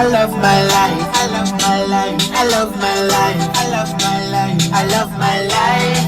I love my life. I love my life. I love my life. I love my life. I love my life.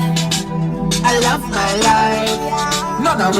I love my life. No, no.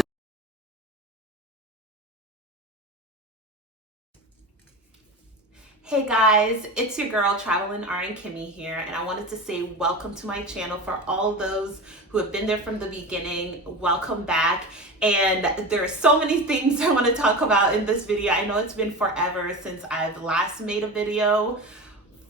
Hey guys, it's your girl Traveling RN Kimmy here, and I wanted to say welcome to my channel. For all those who have been there from the beginning, welcome back. And there are so many things I want to talk about in this video. I know it's been forever since I've last made a video,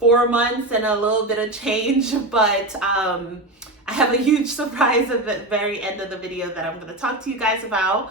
4 months and a little bit of change, but I have a huge surprise at the very end of the video that I'm going to talk to you guys about.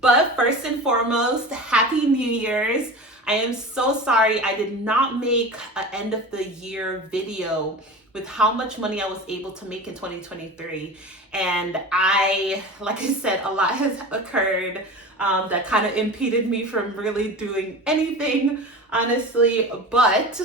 But first and foremost, Happy New Year's. I am so sorry I did not make an end of the year video with how much money I was able to make in 2023. And like I said, a lot has occurred that kind of impeded me from really doing anything, honestly. But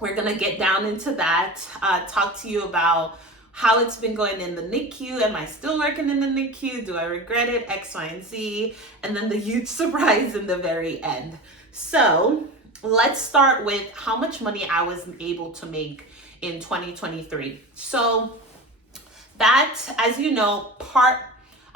we're gonna get down into that, talk to you about how it's been going in the NICU. Am I still working in the NICU? Do I regret it? X, Y, and Z. And then the huge surprise in the very end. So let's start with how much money I was able to make in 2023. So that, as you know, I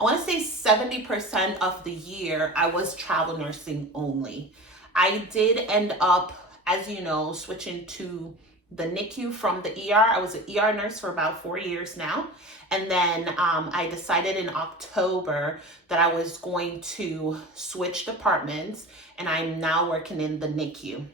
want to say 70% of the year I was travel nursing only. I did end up, as you know, switching to the NICU from the ER. I was an ER nurse for about 4 years now. And then I decided in October that I was going to switch departments, and I'm now working in the NICU.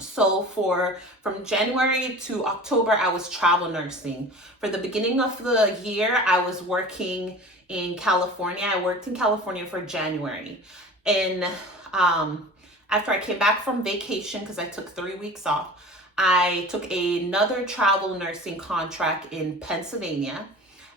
So from January to October, I was travel nursing. For the beginning of the year, I was working in California. I worked in California for January. And after I came back from vacation, because I took 3 weeks off, I took another travel nursing contract in Pennsylvania.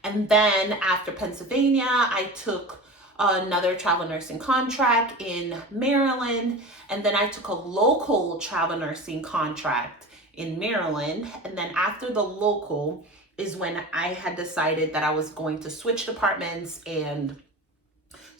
And then after Pennsylvania, I took another travel nursing contract in Maryland. And then I took a local travel nursing contract in Maryland. And then after the local is when I had decided that I was going to switch departments and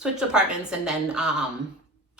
then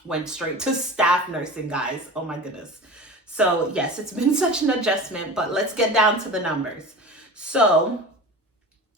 went straight to staff nursing, guys. Oh my goodness. So yes, it's been such an adjustment, but let's get down to the numbers. So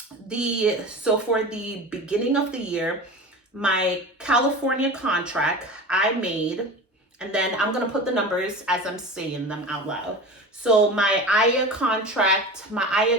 for the beginning of the year, my California contract I made, and then I'm going to put the numbers as I'm saying them out loud. So my IA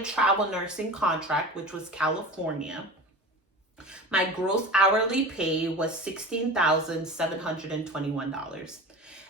travel nursing contract, which was California, my gross hourly pay was $16,721.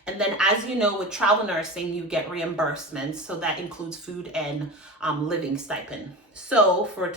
And then, as you know, with travel nursing, you get reimbursements. So that includes food and living stipend. So for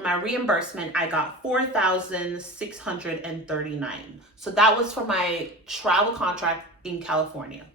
my reimbursement, I got $4,639. So that was for my travel contract in California.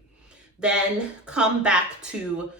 Then come back to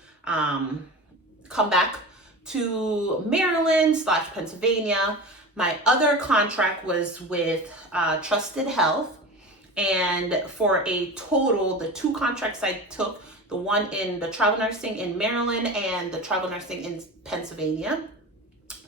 Maryland/Pennsylvania. My other contract was with Trusted Health. And for a total, the 2 contracts I took, the one in the travel nursing in Maryland and the travel nursing in Pennsylvania,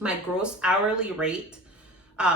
my gross hourly rate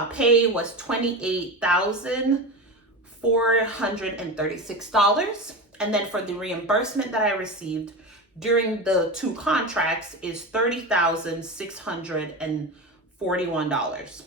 pay was $28,436. And then for the reimbursement that I received during the 2 contracts is $30,641.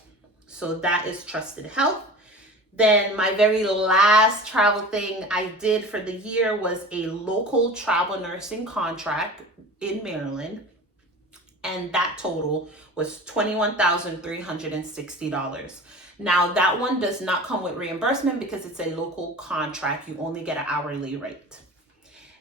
So that is Trusted Health. Then my very last travel thing I did for the year was a local travel nursing contract in Maryland. And that total was $21,360. Now that one does not come with reimbursement because it's a local contract. You only get an hourly rate.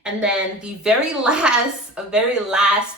And then the very last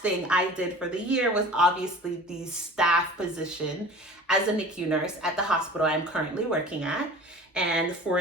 thing I did for the year was obviously the staff position as a NICU nurse at the hospital I'm currently working at. And for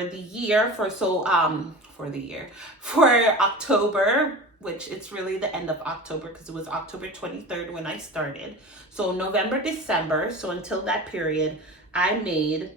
October, which it's really the end of October because it was October 23rd when I started. So November, December, so until that period, I made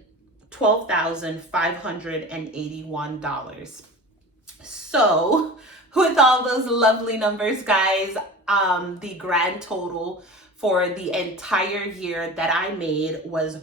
$12,581. So with all those lovely numbers, guys, the grand total for the entire year that I made was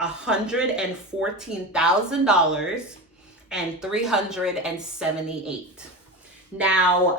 $114,378. Now,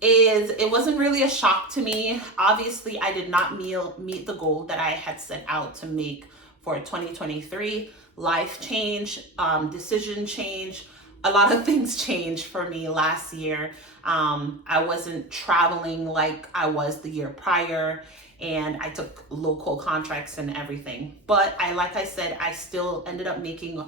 it wasn't really a shock to me. Obviously, I did not meet the goal that I had set out to make for 2023. Life change, decision change, a lot of things changed for me last year. I wasn't traveling like I was the year prior, and I took local contracts and everything. But like I said, I still ended up making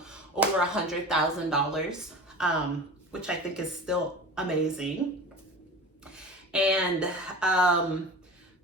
over $100,000, which I think is still amazing. And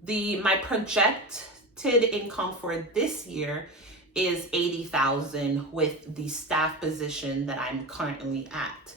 my projected income for this year is 80,000 with the staff position that I'm currently at.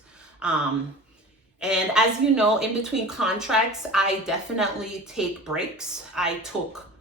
And as you know, in between contracts, I definitely take breaks. I took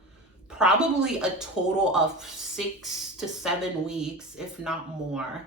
probably a total of 6 to 7 weeks, if not more,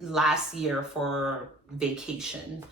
last year for vacation.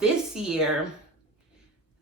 This year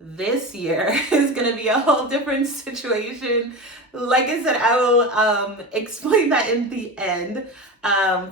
is going to be a whole different situation. Like I said, I will explain that in the end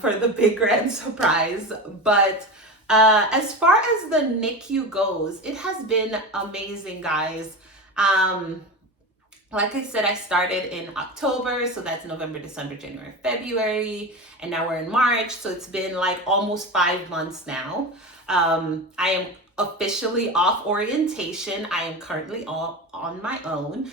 for the big grand surprise. But as far as the NICU goes, it has been amazing, guys. Like I said, I started in October, so that's November, December, January, February, and now we're in March, so it's been like almost 5 months now. I am officially off orientation. I am currently all on my own.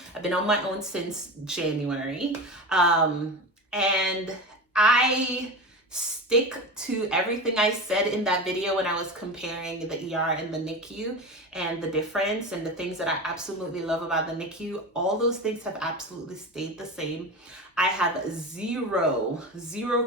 I've been on my own since January. And I stick to everything I said in that video when I was comparing the ER and the NICU and the difference and the things that I absolutely love about the NICU. All those things have absolutely stayed the same. I have zero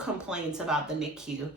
complaints about the NICU.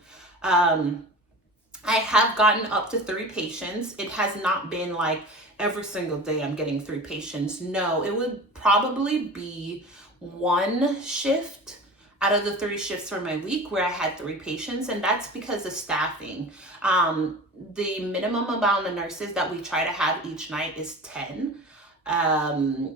I have gotten up to 3 patients. It has not been like every single day I'm getting 3 patients. No, it would probably be 1 shift out of the 3 shifts for my week where I had 3 patients, and that's because of staffing. The minimum amount of nurses that we try to have each night is 10.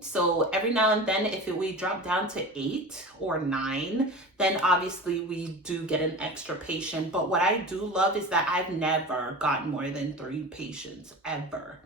So every now and then, if we drop down to 8 or 9, then obviously we do get an extra patient. But what I do love is that I've never gotten more than 3 patients ever.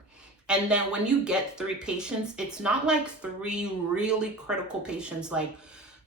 And then when you get 3 patients, it's not like 3 really critical patients, like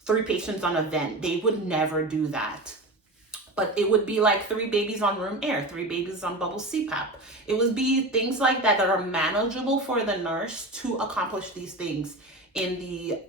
3 patients on a vent. They would never do that. But it would be like 3 babies on room air, 3 babies on bubble CPAP. It would be things like that that are manageable for the nurse to accomplish these things in the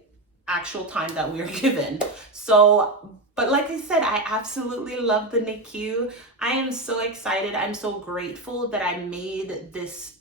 actual time that we're given. So, but like I said, I absolutely love the NICU. I am so excited. I'm so grateful that I made this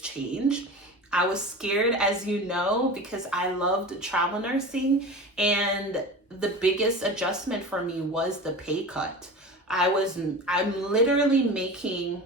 change. I was scared, as you know, because I loved travel nursing, and the biggest adjustment for me was the pay cut. I'm literally making,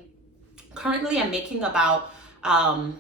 currently I'm making about, I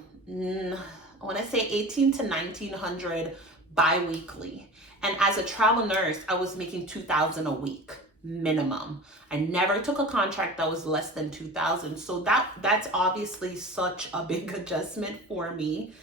want to say 18 to 1900 bi-weekly. And as a travel nurse, I was making 2,000 a week minimum. I never took a contract that was less than 2,000. So that's obviously such a big adjustment for me.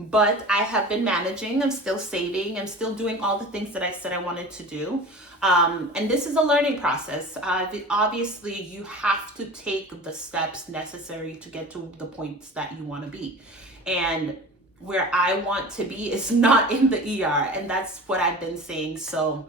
But I have been managing, I'm still saving, I'm still doing all the things that I said I wanted to do. And this is a learning process. Obviously, you have to take the steps necessary to get to the points that you want to be. And where I want to be is not in the ER. And that's what I've been saying. So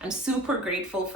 I'm super grateful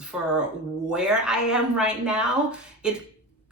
for where I am right now.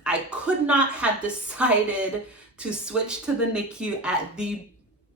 I could not have decided to switch to the NICU at the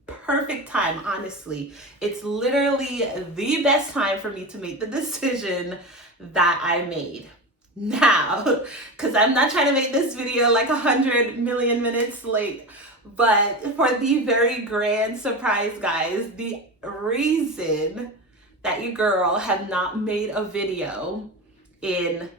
perfect time, honestly. It's literally the best time for me to make the decision that I made. Now, because I'm not trying to make this video like 100 million minutes late, but for the very grand surprise, guys, the reason that your girl have not made a video in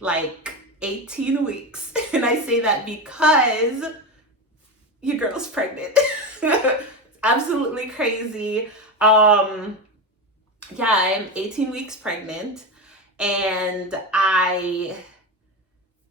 like 18 weeks. And I say that because your girl's pregnant. Absolutely crazy. Yeah, I'm 18 weeks pregnant, and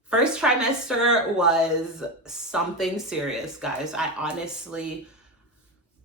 first trimester was something serious, guys. I honestly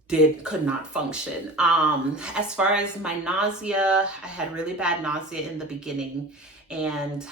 could not function. As far as my nausea, I had really bad nausea in the beginning, and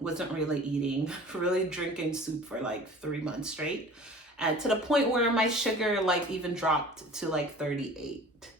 wasn't really eating, really drinking soup for like 3 months straight, and to the point where my sugar like even dropped to like 38.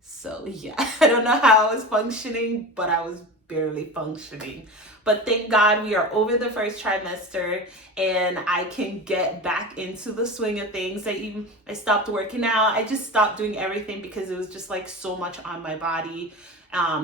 So yeah, I don't know how I was functioning, but I was barely functioning. But thank God we are over the first trimester and I can get back into the swing of things. I stopped working out. I just stopped doing everything because it was just like so much on my body,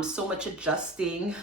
so much adjusting.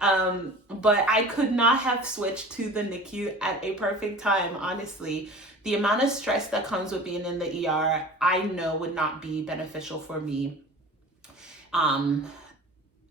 But I could not have switched to the NICU at a perfect time, honestly. The amount of stress that comes with being in the ER, I know would not be beneficial for me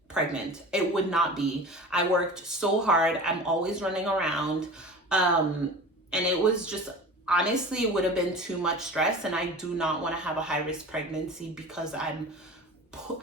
pregnant. It would not be. I worked so hard. I'm always running around. And it was just, honestly, it would have been too much stress. And I do not want to have a high risk pregnancy because I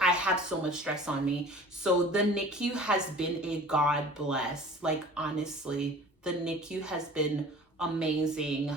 have so much stress on me. So the NICU has been a God bless. Like, honestly, the NICU has been amazing.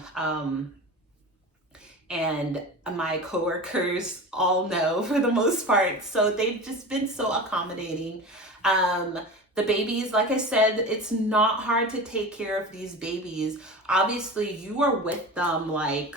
And my coworkers all know for the most part. So they've just been so accommodating. The babies, like I said, it's not hard to take care of these babies. Obviously, you are with them like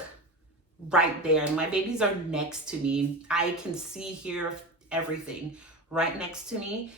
right there. And my babies are next to me. I can see, hear everything right next to me.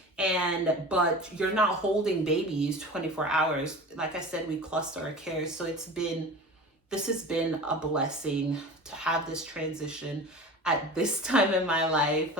But you're not holding babies 24 hours. Like I said, we cluster our care. So this has been a blessing to have this transition at this time in my life.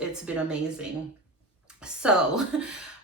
It's been amazing. So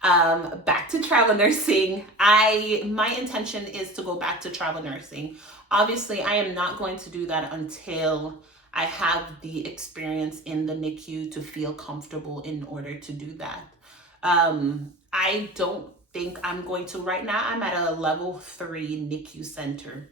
back to travel nursing. My intention is to go back to travel nursing. Obviously, I am not going to do that until I have the experience in the NICU to feel comfortable in order to do that. I don't think I'm going to. Right now, I'm at a level 3 NICU center.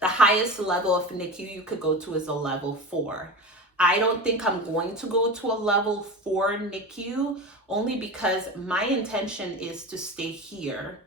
The highest level of NICU you could go to is a level 4. I don't think I'm going to go to a level 4 NICU, only because my intention is to stay here,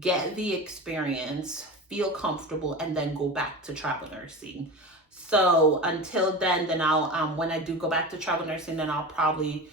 get the experience, feel comfortable, and then go back to travel nursing. So until then I'll, when I do go back to travel nursing, then I'll probably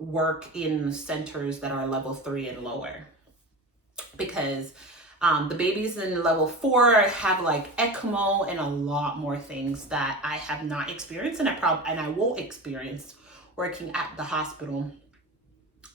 work in centers that are level 3 and lower, because the babies in level 4 have like ECMO and a lot more things that I have not experienced, and I won't experience working at the hospital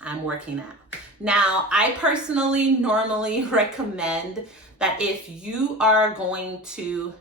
I'm working at. Now, I personally normally recommend that if you are going to,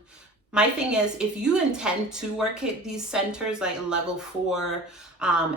my thing is, if you intend to work at these centers like level 4,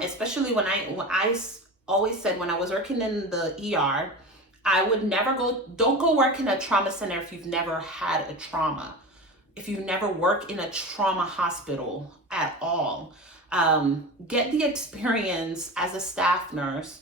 especially when I always said when I was working in the ER, I would never don't go work in a trauma center if you've never had a trauma. If you've never worked in a trauma hospital at all, get the experience as a staff nurse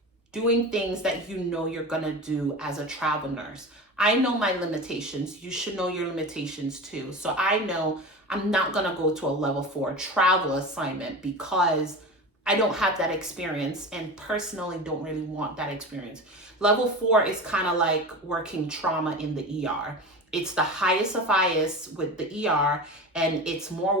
doing things that you know you're gonna do as a travel nurse. I know my limitations. You should know your limitations too. So I know I'm not gonna go to a level 4 travel assignment because I don't have that experience and personally don't really want that experience. Level 4 is kind of like working trauma in the ER. It's the highest of highest with the ER, and it's more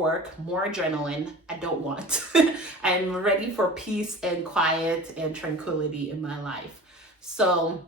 work, more adrenaline. I don't want. I'm ready for peace and quiet and tranquility in my life. So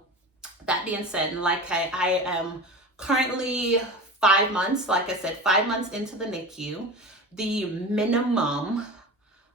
that being said, like I am currently 5 months, like I said, 5 months into the NICU. The minimum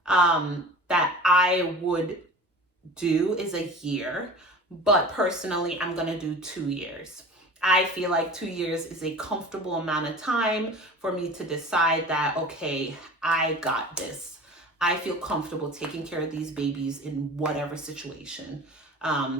that I would do is a year, but personally, I'm gonna do 2 years. I feel like 2 years is a comfortable amount of time for me to decide that, okay, I got this. I feel comfortable taking care of these babies in whatever situation.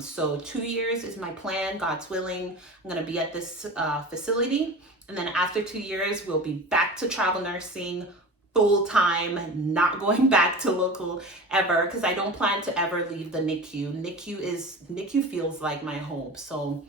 So 2 years is my plan, God's willing. I'm gonna be at this facility. And then after 2 years, we'll be back to travel nursing full time, not going back to local ever, because I don't plan to ever leave the NICU. NICU feels like my home. So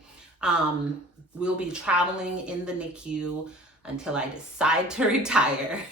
we'll be traveling in the NICU until I decide to retire.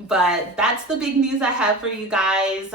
But that's the big news I have for you guys.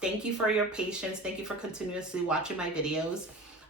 Thank you for your patience. Thank you for continuously watching my videos.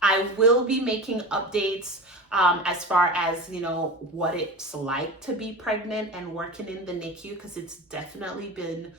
I will be making updates as far as, you know, what it's like to be pregnant and working in the NICU, because it's definitely been,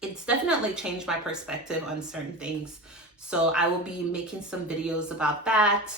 it's definitely changed my perspective on certain things. So I will be making some videos about that,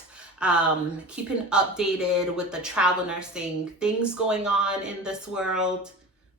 keeping updated with the travel nursing things going on in this world,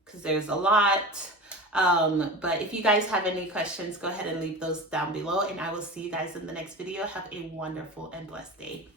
because there's a lot. But if you guys have any questions, go ahead and leave those down below, and I will see you guys in the next video. Have a wonderful and blessed day.